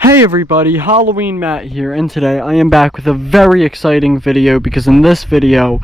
Hey everybody, Halloween Matt here, and today I am back with a very exciting video because in this video,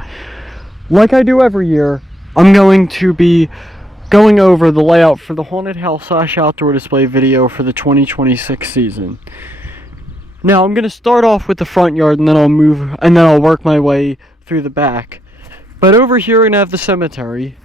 like I do every year, I'm going to be going over the layout for the haunted house / outdoor display video for the 2026 season. Now I'm going to start off with the front yard and then I'll work my way through the back. But over here we're going to have the cemetery.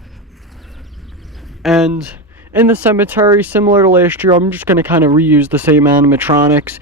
And in the cemetery, similar to last year, I'm just going to kind of reuse the same animatronics.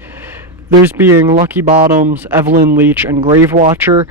Those being Lucky Bottoms, Evelyn Leach, and Grave Watcher.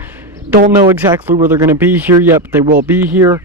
Don't know exactly where they're going to be here yet, but they will be here.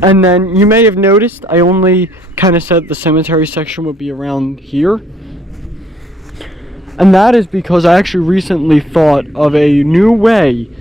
And then you may have noticed I only kind of said the cemetery section would be around here. And that is because I actually recently thought of a new way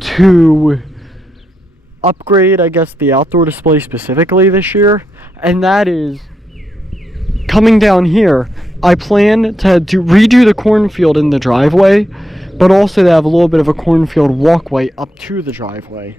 to upgrade, I guess, the outdoor display specifically this year, and that is coming down here. I plan to redo the cornfield in the driveway, but also to have a little bit of a cornfield walkway up to the driveway.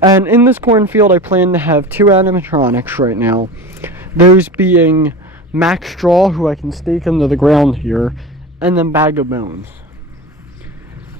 And in this cornfield, I plan to have two animatronics right now, those being Max Straw, who I can stake into the ground here, and then Bag of Bones.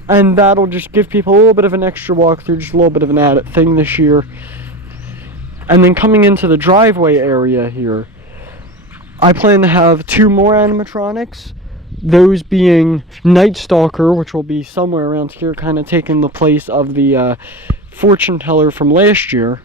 And that'll just give people a little bit of an extra walkthrough, just a little bit of an added thing this year. And then coming into the driveway area here, I plan to have two more animatronics. Those being Night Stalker, which will be somewhere around here, kind of taking the place of the fortune teller from last year.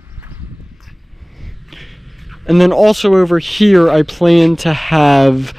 And then also over here, I plan to have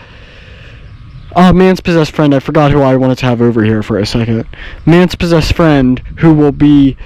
Man's Possessed Friend. I forgot who I wanted to have over here for a second. Man's Possessed Friend, who will be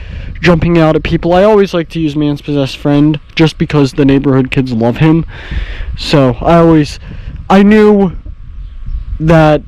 jumping out at people. I always like to use Man's Possessed Friend just because the neighborhood kids love him. So I knew that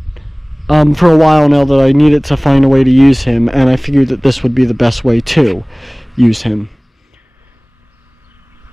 for a while now that I needed to find a way to use him, and I figured that this would be the best way to use him.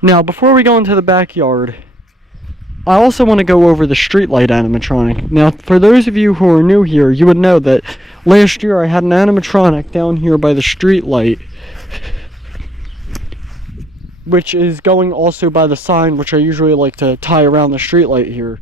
Now, before we go into the backyard, I also want to go over the streetlight animatronic. Now, for those of you who are new here, you would know that last year I had an animatronic down here by the streetlight, which is going also by the sign, which I usually like to tie around the streetlight here.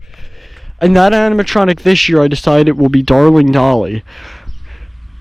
And that animatronic this year, I decided will be Darling Dolly.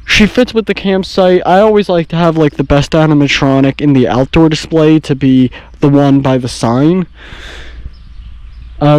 She fits with the campsite. I always like to have like the best animatronic in the outdoor display to be the one by the sign.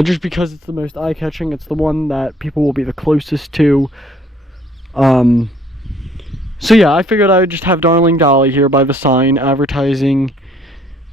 Just because it's the most eye-catching, it's the one that people will be the closest to. So yeah, I figured I would just have Darling Dolly here by the sign, advertising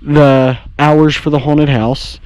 the hours for the haunted house.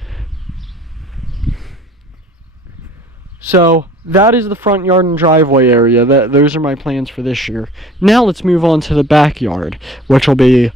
So that is the front yard and driveway area. Those are my plans for this year. Now let's move on to the backyard, which will be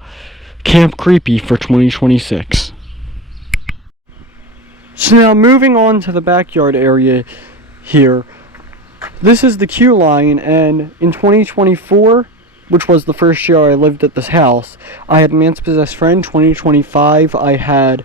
Camp Creepy for 2026. So now moving on to the backyard area here, this is the queue line, and in 2024, which was the first year I lived at this house, I had Man's Possessed Friend. 2025 I had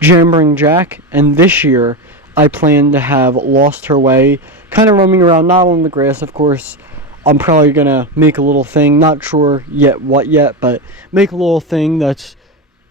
Jambering Jack, and this year I plan to have Lost Her Way, kind of roaming around, not on the grass, of course. I'm probably going to make a little thing, not sure yet what yet, but make a little thing that's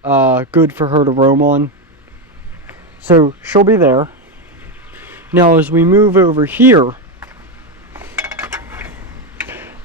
good for her to roam on. So she'll be there. Now as we move over here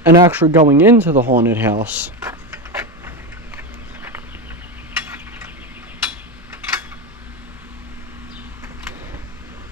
and actually going into the haunted house,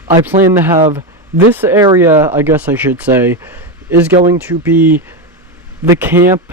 I plan to have this area, I guess I should say, is going to be the camp,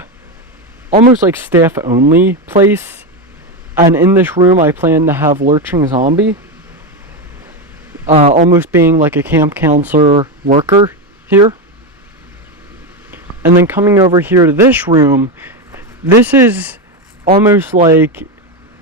almost like staff only place. And in this room I plan to have Lurching Zombie. Almost being like a camp counselor worker here. And then coming over here to this room, this is almost like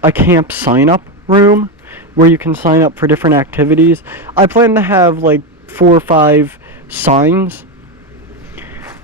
a camp sign-up room where you can sign up for different activities. I plan to have like 4 or 5 signs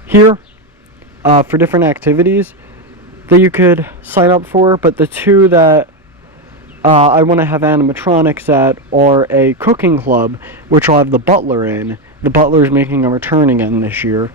here for different activities that you could sign up for, but the two that I want to have animatronics at are a cooking club, which will have the butler in. The butler is making a return again this year.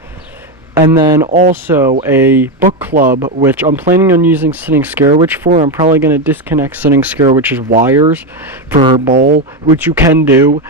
And then also a book club, which I'm planning on using Sitting Scare Witch for. I'm probably going to disconnect Sitting Scare Witch's wires for her bowl, which you can do.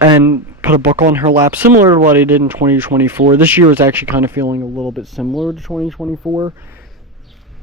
and put a book on her lap, similar to what I did in 2024. This year is actually kind of feeling a little bit similar to 2024.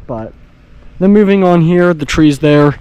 But then moving on here, the tree's there.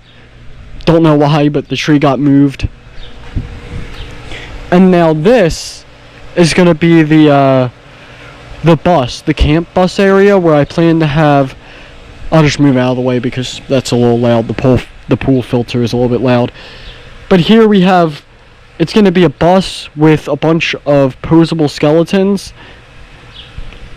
Don't know why, but the tree got moved. And now this is going to be the bus, the camp bus area, where I plan to have... I'll just move out of the way because that's a little loud. The pool filter is a little bit loud. But here we have... It's going to be a bus with a bunch of posable skeletons.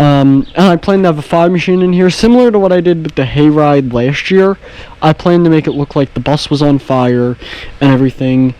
And I plan to have a fog machine in here, similar to what I did with the hayride last year. I plan to make it look like the bus was on fire and everything.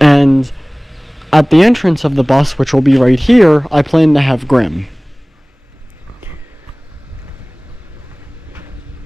And at the entrance of the bus, which will be right here, I plan to have Grim.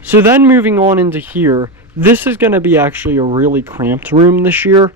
So then moving on into here, this is going to be actually a really cramped room this year.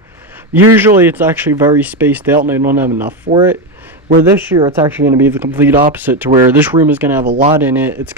Usually it's actually very spaced out and I don't have enough for it. Where this year it's actually going to be the complete opposite, to where this room is going to have a lot in it.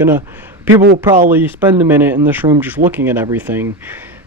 People will probably spend a minute in this room just looking at everything.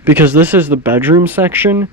Because this is the bedroom section.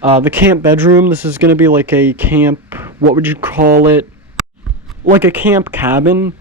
The camp bedroom, this is going to be like a camp, what would you call it? Like a camp cabin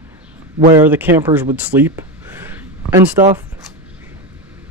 where the campers would sleep and stuff.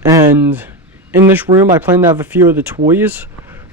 And in this room I plan to have a few of the toys.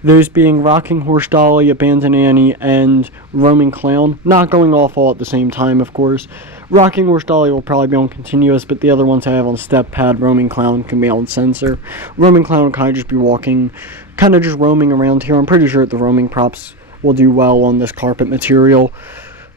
Those being Rocking Horse Dolly, Abandoned Annie, and Roaming Clown. Not going off all at the same time, of course. Rocking Horse Dolly will probably be on continuous, but the other ones I have on step pad. Roaming Clown can be on sensor. Roaming Clown will kind of just be walking, kind of just roaming around here. I'm pretty sure the roaming props will do well on this carpet material.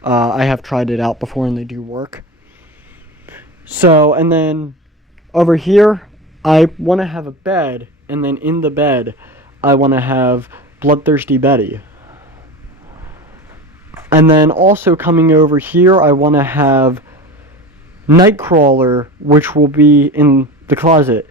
I have tried it out before and they do work. So, and then over here, I want to have a bed, and then in the bed, I want to have Bloodthirsty Betty. And then also coming over here, I want to have Nightcrawler, which will be in the closet.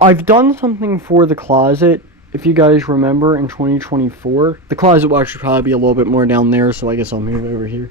I've done something for the closet, if you guys remember, in 2024. The closet will actually probably be a little bit more down there, so I guess I'll move over here.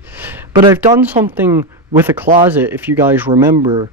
But I've done something with a closet, if you guys remember,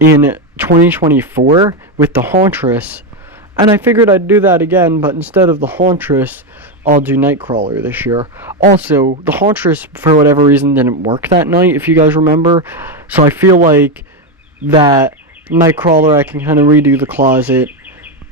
in 2024 with the Hauntress. And I figured I'd do that again, but instead of the Hauntress, I'll do Nightcrawler this year. Also, the Hauntress, for whatever reason, didn't work that night, if you guys remember. So I feel like that Nightcrawler, I can kind of redo the closet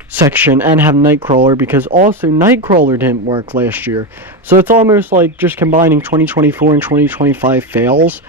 section and have Nightcrawler, because also Nightcrawler didn't work last year. So it's almost like just combining 2024 and 2025 fails,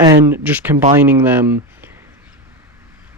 and just combining them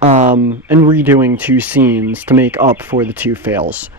and redoing two scenes to make up for the two fails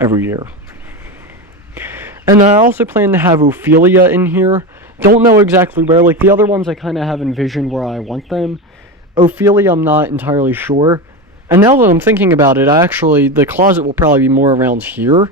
every year. And I also plan to have Ophelia in here. Don't know exactly where. Like the other ones I kind of have envisioned where I want them. Ophelia, I'm not entirely sure. And now that I'm thinking about it, the closet will probably be more around here.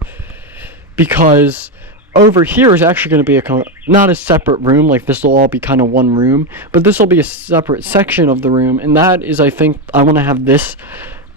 Because over here is actually going to be not a separate room, like this will all be kind of one room, but this will be a separate section of the room, and that is, I think, I want to have this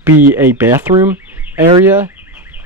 be a bathroom area,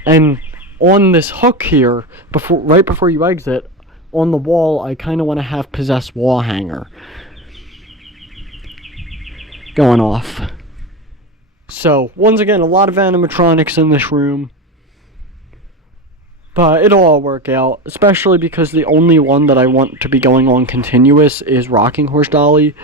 and on this hook here, right before you exit, on the wall, I kind of want to have Possessed Wall Hanger going off. So, once again, a lot of animatronics in this room. But it'll all work out, especially because the only one that I want to be going on continuous is Rocking Horse Dolly.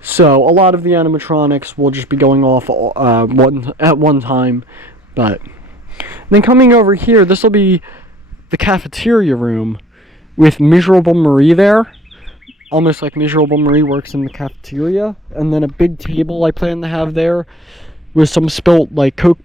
So a lot of the animatronics will just be going off at one time. But then coming over here, this will be the cafeteria room with Miserable Marie there. Almost like Miserable Marie works in the cafeteria. And then a big table I plan to have there with some spilt like Coke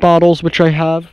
bottles, which I have.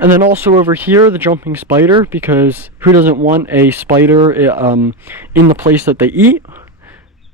And then also over here, the jumping spider, because who doesn't want a spider in the place that they eat?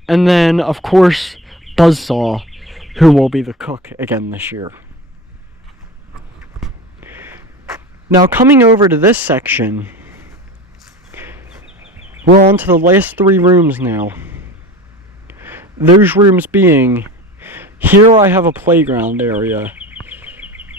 And then, of course, Buzzsaw, who will be the cook again this year. Now, coming over to this section, we're on to the last three rooms now. Those rooms being, here I have a playground area.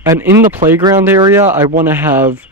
And in the playground area, I want to have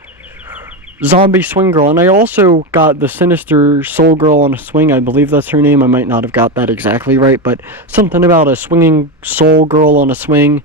Zombie Swing Girl. And I also got the Sinister Soul Girl on a Swing. I believe that's her name. I might not have got that exactly right. But something about a swinging soul girl on a swing.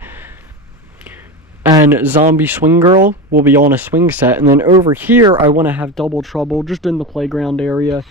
and Zombie Swing Girl will be on a swing set. And then over here, I want to have Double Trouble just in the playground area,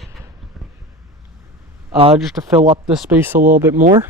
just to fill up the space a little bit more.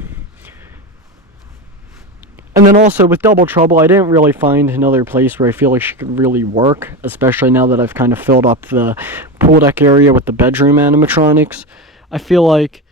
And then also with Double Trouble, I didn't really find another place where I feel like she could really work, especially now that I've kind of filled up the pool deck area with the bedroom animatronics. I feel like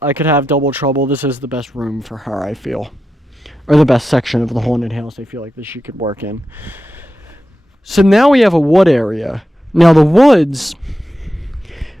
I could have Double Trouble. This is the best room for her, I feel. Or the best section of the haunted house I feel like that she could work in. So now we have a wood area. Now the woods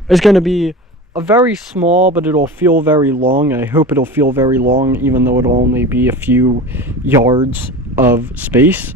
is going to be a very small, but it'll feel very long. I hope it'll feel very long, even though it'll only be a few yards of space.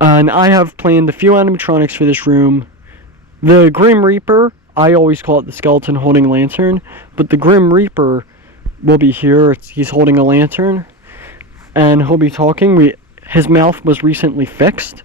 And I have planned a few animatronics for this room. The Grim Reaper, I always call it the skeleton holding a lantern, but the Grim Reaper will be here. He's holding a lantern, and he'll be talking. His mouth was recently fixed,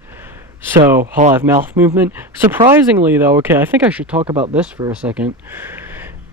so he'll have mouth movement. Surprisingly, though, okay, I think I should talk about this for a second,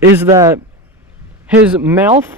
is that his mouth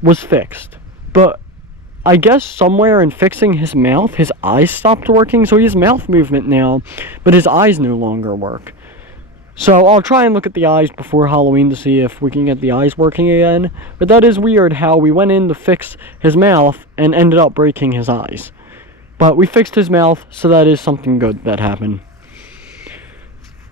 was fixed, but I guess somewhere in fixing his mouth, his eyes stopped working, so he has mouth movement now, but his eyes no longer work. So I'll try and look at the eyes before Halloween to see if we can get the eyes working again. But that is weird how we went in to fix his mouth and ended up breaking his eyes. But we fixed his mouth, so that is something good that happened.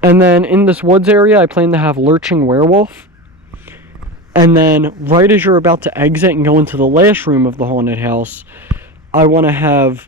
And then in this woods area, I plan to have Lurching Werewolf. And then right as you're about to exit and go into the last room of the haunted house, I want to have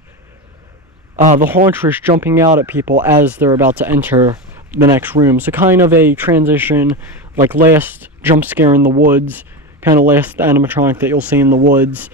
the Hauntress jumping out at people as they're about to enter the next room. So kind of a transition, like last jump scare in the woods, kind of last animatronic that you'll see in the woods,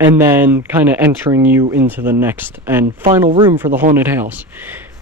and then kind of entering you into the next and final room for the haunted house.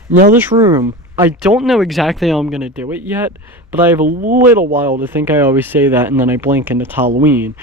Now this room, I don't know exactly how I'm going to do it yet, but I have a little while to think. I always say that and then I blink and it's Halloween.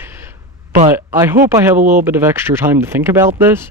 But I hope I have a little bit of extra time to think about this,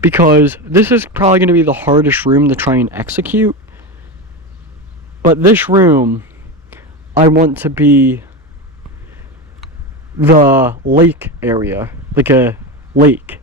because this is probably going to be the hardest room to try and execute. But this room, I want to be the lake area, like a lake.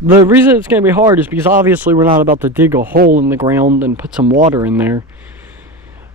The reason it's going to be hard is because obviously we're not about to dig a hole in the ground and put some water in there.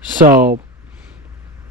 So,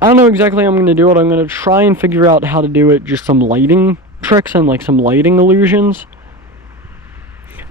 I don't know exactly how I'm going to do it. I'm going to try and figure out how to do it, just some lighting tricks and like some lighting illusions.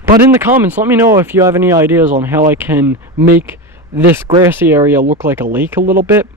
But in the comments, let me know if you have any ideas on how I can make this grassy area look like a lake a little bit.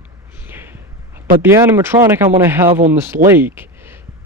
But the animatronic I want to have on this lake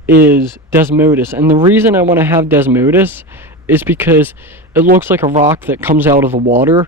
is Desmodus, and the reason I want to have Desmodus is because it looks like a rock that comes out of the water.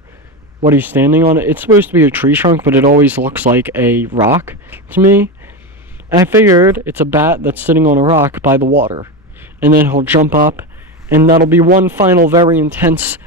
What he's standing on, it's supposed to be a tree trunk, but it always looks like a rock to me. And I figured it's a bat that's sitting on a rock by the water, and then he'll jump up, and that'll be one final very intense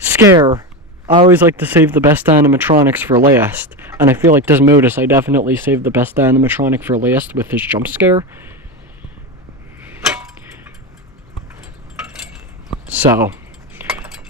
scare. I always like to save the best animatronics for last, and I feel like Desmodus, I definitely saved the best animatronic for last with his jump scare. So,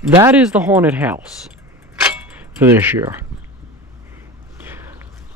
that is the haunted house for this year.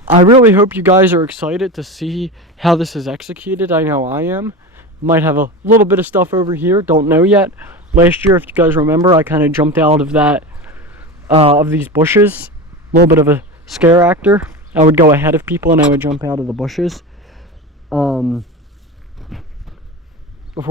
I really hope you guys are excited to see how this is executed. I know I am. Might have a little bit of stuff over here, don't know yet. Last year, if you guys remember, I kind of jumped out of that of these bushes, a little bit of a scare actor. I would go ahead of people and I would jump out of the bushes before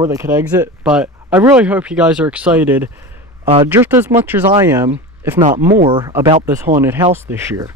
they could exit. But I really hope you guys are excited just as much as I am, if not more, about this haunted house this year,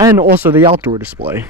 and also the outdoor display.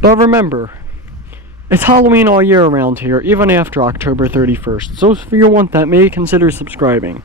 But remember, it's Halloween all year around here, even after October 31st. So if you want that, maybe consider subscribing.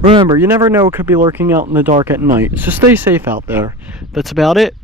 Remember, you never know what could be lurking out in the dark at night, so stay safe out there. That's about it.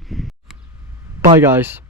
Bye, guys.